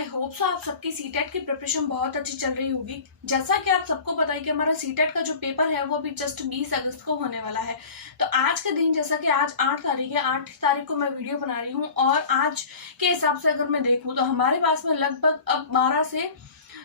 I hope so आप सबकी CTET की प्रिपरेशन बहुत अच्छी चल रही होगी। जैसा कि आप सबको पता है कि हमारा सीटेट का जो पेपर है वो अभी जस्ट 20 अगस्त को होने वाला है। तो आज के दिन, जैसा कि आज 8 तारीख है, 8 तारीख को मैं वीडियो बना रही हूँ और आज के हिसाब से अगर मैं देखूँ तो हमारे पास में लगभग अब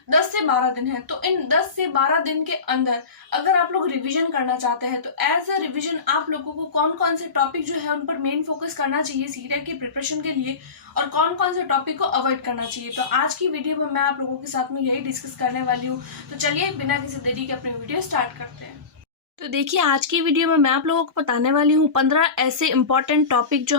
10 से 12 दिन है। तो इन 10 से 12 दिन के अंदर अगर आप लोग रिवीजन करना चाहते हैं तो एज अ रिवीजन आप लोगों को कौन कौन से टॉपिक जो है उन पर मेन फोकस करना चाहिए सीटेट की प्रिपरेशन के लिए और कौन कौन से टॉपिक को अवॉइड करना चाहिए। तो आज की वीडियो में मैं आप लोगों के साथ में यही डिस्कस करने वाली हूँ। तो चलिए बिना किसी देरी के अपनी वीडियो स्टार्ट करते हैं। तो देखिए, आज की वीडियो में मैं आप लोगों को बताने वाली हूँ 15 ऐसे इंपॉर्टेंट टॉपिक जो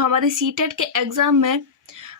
हमारे सीटेट के एग्जाम में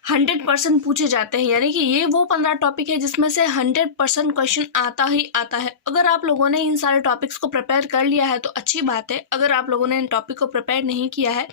100% पूछे जाते हैं। यानी कि ये वो 15 टॉपिक है जिसमें से 100% क्वेश्चन आता ही आता है। अगर आप लोगों ने इन सारे टॉपिक्स को प्रिपेयर कर लिया है तो अच्छी बात है। अगर आप लोगों ने इन टॉपिक को प्रिपेयर नहीं किया है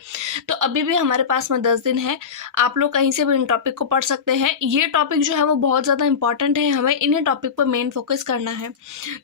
तो अभी भी हमारे पास में 10 दिन है, आप लोग कहीं से भी इन टॉपिक को पढ़ सकते हैं। ये टॉपिक जो है वो बहुत ज़्यादा इंपॉर्टेंट है, हमें इन्हीं टॉपिक पर मेन फोकस करना है।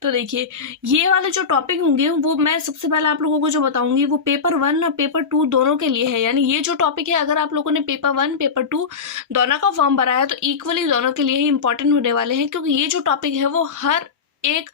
तो देखिए, ये वाले जो टॉपिक होंगे वो मैं सबसे पहले आप लोगों को जो बताऊंगी वो पेपर 1 और पेपर 2 दोनों के लिए है। यानी ये जो टॉपिक है, अगर आप लोगों ने पेपर 1 पेपर 2 दोनों का फॉर्म भरा है तो इक्वली दोनों के लिए ही इंपॉर्टेंट होने वाले हैं, क्योंकि ये जो टॉपिक है वो हर एक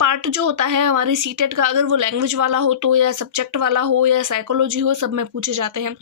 पार्ट जो होता है हमारे सीटेट का, अगर वो लैंग्वेज वाला हो तो या सब्जेक्ट वाला हो या साइकोलॉजी हो, सब में पूछे जाते हैं।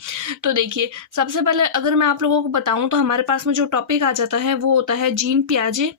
तो देखिए, सबसे पहले अगर मैं आप लोगों को बताऊं तो हमारे पास में जो टॉपिक आ जाता है वो होता है जीन पियाजे,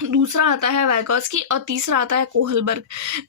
दूसरा आता है वाइगॉस्की और तीसरा आता है कोहलबर्ग।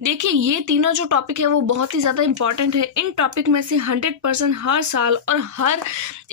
देखिए, ये तीनों जो टॉपिक है वो बहुत ही ज़्यादा इंपॉर्टेंट है। इन टॉपिक में से 100% हर साल और हर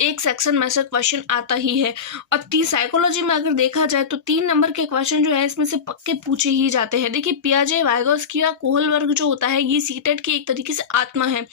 एक सेक्शन में से क्वेश्चन आता ही है। और साइकोलॉजी में अगर देखा जाए तो 3 नंबर के क्वेश्चन जो है इसमें से पक्के पूछे ही जाते हैं। देखिए, पियाजे, वाइगॉस्की और कोहलबर्ग जो होता है ये सीटेट की एक तरीके से आत्मा है।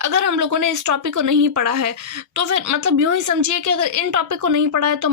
अगर हम लोगों ने इस टॉपिक को नहीं पढ़ा है तो फिर मतलब यूँ ही समझिए कि अगर इन टॉपिक को नहीं पढ़ा है तो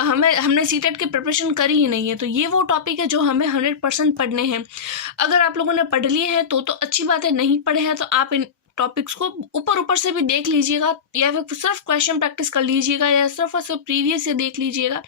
हमने सीटेट की प्रिपरेशन करी ही नहीं है। तो ये वो टॉपिक है जो हमें 100% पढ़ने हैं। अगर आप लोगों ने पढ़ लिए हैं तो अच्छी बात है, नहीं पढ़े हैं तो आप इन टॉपिक्स को ऊपर से भी देख लीजिएगा या फिर सिर्फ क्वेश्चन प्रैक्टिस कर लीजिएगा या सिर्फ और सिर्फ प्रीवियस से देख लीजिएगा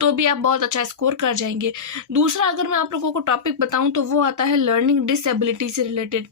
तो भी आप बहुत अच्छा स्कोर कर जाएंगे। दूसरा अगर मैं आप लोगों को टॉपिक बताऊं तो वो आता है लर्निंग डिसेबिलिटी से रिलेटेड।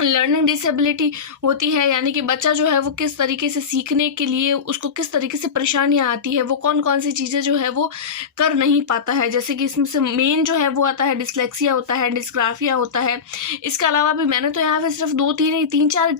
लर्निंग डिसेबिलिटी होती है यानी कि बच्चा जो है वो किस तरीके से सीखने के लिए उसको किस तरीके से परेशानियां आती है, वो कौन कौन सी चीज़ें जो है वो कर नहीं पाता है। जैसे कि इसमें से मेन जो है वो आता है डिसलेक्सिया होता है, डिस्ग्राफिया होता है। इसके अलावा भी मैंने तो यहाँ पे सिर्फ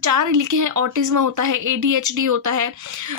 4 ही लिखे हैं। ऑटिज्म होता है, ADHD होता है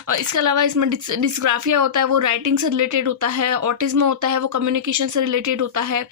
और इसके अलावा इसमें डिस्ग्राफिया होता है, वो राइटिंग से रिलेटेड होता है। ऑटिज्म होता है वो कम्युनिकेशन से रिलेटेड होता है।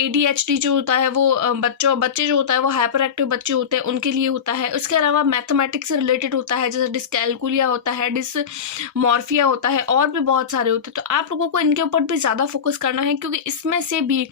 ADHD जो होता है वो बच्चे जो होता है वो हाइपर एक्टिव बच्चे होते हैं उनके लिए होता है। उसके अलावा मैथमेटिक्स से रिलेटेड होता है, जैसे डिसकैलकुलिया होता है, डिसमॉर्फिया होता है और भी बहुत सारे होते हैं। तो आप लोगों को इनके ऊपर भी ज़्यादा फोकस करना है, क्योंकि इसमें से भी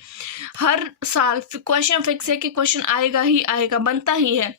हर साल क्वेश्चन फिक्स है कि क्वेश्चन आएगा ही आएगा, बनता ही है।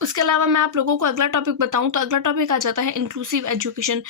उसके अलावा मैं आप लोगों को अगला टॉपिक बताऊं तो अगला टॉपिक आ जाता है इंक्लूसिव एजुकेशन।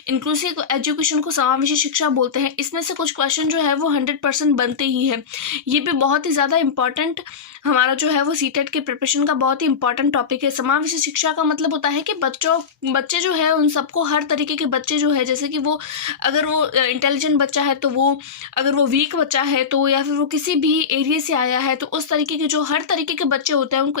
इंक्लूसिव एजुकेशन को समावेशी शिक्षा बोलते हैं। इसमें से कुछ क्वेश्चन जो है वो 100% बनते ही है। ये भी बहुत ही ज़्यादा इंपॉर्टेंट हमारा जो है वो सीटेट के प्रिपरेशन का बहुत ही इंपॉर्टेंट टॉपिक है। समावेशी शिक्षा का मतलब होता है कि बच्चे जो है उन सबको, हर तरीके के बच्चे जो है, जैसे कि वो अगर वो इंटेलिजेंट बच्चा है तो वो, अगर वो वीक बच्चा है तो, या फिर वो किसी भी एरिया से आया है तो उस तरीके के जो हर तरीके के बच्चे होते हैं उनको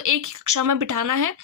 एक ही कक्षा में बिठाना है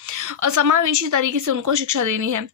और समावेशी तरीके से उनको शिक्षा देनी है।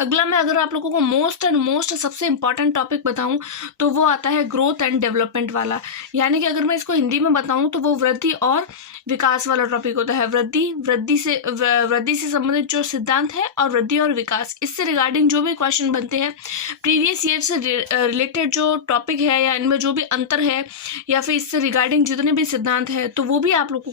अगला मैं अगर आप लोगों को मोस्ट सबसे इंपॉर्टेंट टॉपिक बताऊं तो वो आता है ग्रोथ एंड डेवलपमेंट वाला। यानी कि अगर मैं इसको हिंदी में बताऊं तो वो वृद्धि और विकास वाला टॉपिक होता है। वृद्धि से संबंधित जो सिद्धांत है और वृद्धि और विकास, इससे रिगार्डिंग जो भी क्वेश्चन बनते हैं, प्रीवियस ईयर से रिलेटेड जो टॉपिक है या इनमें जो भी अंतर है या फिर इससे रिगार्डिंग जितने भी सिद्धांत है तो वो भी आप लोगों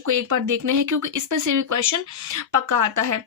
को एक बार देखने हैं, क्योंकि इसमें से भी क्वेश्चन पक्का आता है।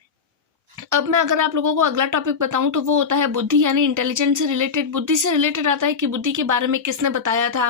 अब मैं अगर आप लोगों को अगला टॉपिक बताऊं तो वो होता है बुद्धि, यानी इंटेलिजेंस से रिलेटेड। बुद्धि से रिलेटेड आता है कि बुद्धि के बारे में किसने बताया था।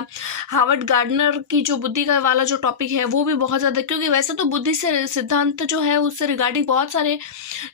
हार्वर्ड गार्डनर की जो बुद्धि का वाला जो टॉपिक है वो भी बहुत ज़्यादा, क्योंकि वैसे तो बुद्धि से सिद्धांत जो है उससे रिगार्डिंग बहुत सारे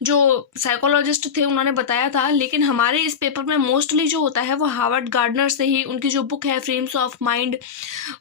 जो साइकोलॉजिस्ट थे उन्होंने बताया था, लेकिन हमारे इस पेपर में मोस्टली जो होता है वो हार्वर्ड गार्डनर से ही, उनकी जो बुक है फ्रेम्स ऑफ माइंड,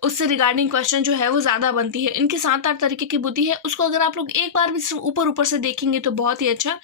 उससे रिगार्डिंग क्वेश्चन जो है वो ज़्यादा बनती है। इनकी 7-8 तरीके की बुद्धि है, उसको अगर आप लोग एक बार भी ऊपर से देखेंगे तो बहुत ही अच्छा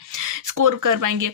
स्कोर कर पाएंगे।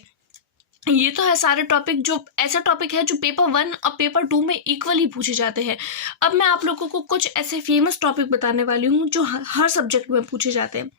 ये तो है सारे टॉपिक, जो ऐसे टॉपिक है जो पेपर 1 और पेपर 2 में इक्वली पूछे जाते हैं। अब मैं आप लोगों को कुछ ऐसे फेमस टॉपिक बताने वाली हूँ जो हर सब्जेक्ट में पूछे जाते हैं।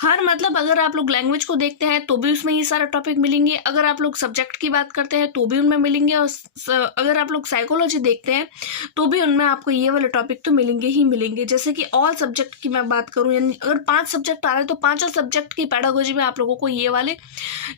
हर मतलब अगर आप लोग लैंग्वेज को देखते हैं तो भी उसमें ये सारे टॉपिक मिलेंगे, अगर आप लोग सब्जेक्ट की बात करते हैं तो भी उनमें मिलेंगे, और अगर आप लोग साइकोलॉजी देखते हैं तो भी उनमें आपको ये वाले टॉपिक तो मिलेंगे ही मिलेंगे। जैसे कि ऑल सब्जेक्ट की मैं बात करूँ, यानी अगर 5 सब्जेक्ट आ रहे हैं तो 5 सब्जेक्ट की पेडागोजी में आप लोगों को ये वाले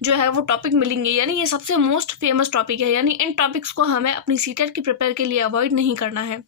जो है वो टॉपिक मिलेंगे, यानी ये सबसे मोस्ट फेमस टॉपिक है। यानी इन टॉपिक्स को हमें अपनी सीटेट की प्रिपेयर के लिए अवॉइड नहीं करना है।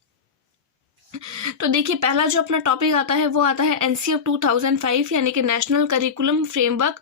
तो देखिए, पहला जो अपना टॉपिक आता है वो आता है एनसीएफ 2005, यानी कि नेशनल करिकुलम फ्रेमवर्क।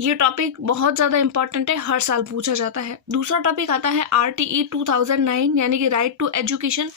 ये टॉपिक बहुत ज़्यादा इंपॉर्टेंट है, हर साल पूछा जाता है। दूसरा टॉपिक आता है आरटीई 2009, यानी कि राइट टू एजुकेशन।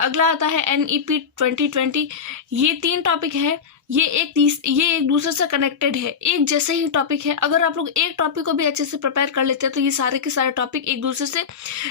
अगला आता है एनईपी 2020। ये 3 टॉपिक है, ये एक दूसरे से कनेक्टेड है, एक जैसे ही टॉपिक है। अगर आप लोग एक टॉपिक को भी अच्छे से प्रिपेयर कर लेते हैं तो ये सारे के सारे टॉपिक एक दूसरे से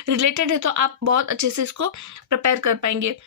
रिलेटेड है, तो आप बहुत अच्छे से इसको प्रिपेयर कर पाएंगे।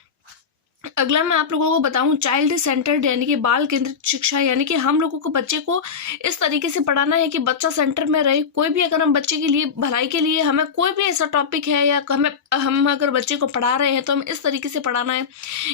अगला मैं आप लोगों को बताऊं चाइल्ड सेंटर्ड, यानी कि बाल केंद्रित शिक्षा, यानी कि हम लोगों को बच्चे को इस तरीके से पढ़ाना है कि बच्चा सेंटर में रहे। कोई भी अगर हम बच्चे के लिए भलाई के लिए हमें कोई भी ऐसा टॉपिक है, या हम अगर बच्चे को पढ़ा रहे हैं तो हमें इस तरीके से पढ़ाना है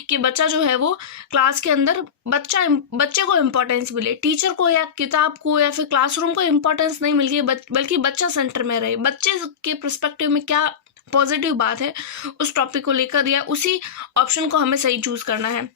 कि बच्चा जो है वो क्लास के अंदर बच्चे को इम्पोर्टेंस मिले, टीचर को या किताब को या फिर क्लासरूम को इम्पोर्टेंस नहीं मिल गई, बल्कि बच्चा सेंटर में रहे। बच्चे के पर्सपेक्टिव में क्या पॉजिटिव बात है उस टॉपिक को लेकर, या उसी ऑप्शन को हमें सही चूज करना है।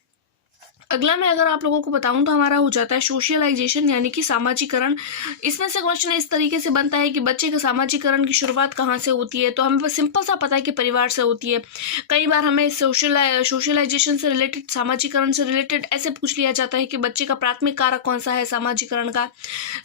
अगला मैं अगर आप लोगों को बताऊं तो हमारा हो जाता है सोशलाइजेशन, यानी कि सामाजिकरण। इसमें से क्वेश्चन इस तरीके से बनता है कि बच्चे के सामाजिकरण की शुरुआत कहाँ से होती है, तो हमें बस सिंपल सा पता है कि परिवार से होती है। कई बार हमें सोशलाइजेशन से रिलेटेड, सामाजिकरण से रिलेटेड ऐसे पूछ लिया जाता है कि बच्चे का प्राथमिक कारक कौन सा है सामाजिकरण का,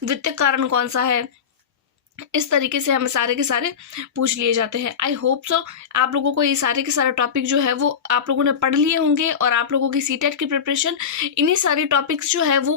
द्वितीयक कारण कौन सा है। इस तरीके से हमें सारे के सारे पूछ लिए जाते हैं। आई होप सो आप लोगों को ये सारे के सारे टॉपिक जो है वो आप लोगों ने पढ़ लिए होंगे, और आप लोगों की सीटेट की प्रिपरेशन इन्हीं सारे टॉपिक्स जो है वो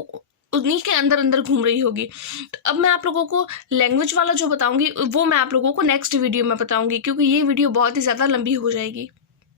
उन्हीं के अंदर अंदर घूम रही होगी। तो अब मैं आप लोगों को लैंग्वेज वाला जो बताऊंगी वो मैं आप लोगों को नेक्स्ट वीडियो में बताऊंगी, क्योंकि ये वीडियो बहुत ही ज़्यादा लंबी हो जाएगी।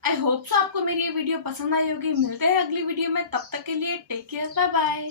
आई होप सो आपको मेरी ये वीडियो पसंद आई होगी। मिलते हैं अगली वीडियो में, तब तक के लिए टेक केयर, बाय बाय।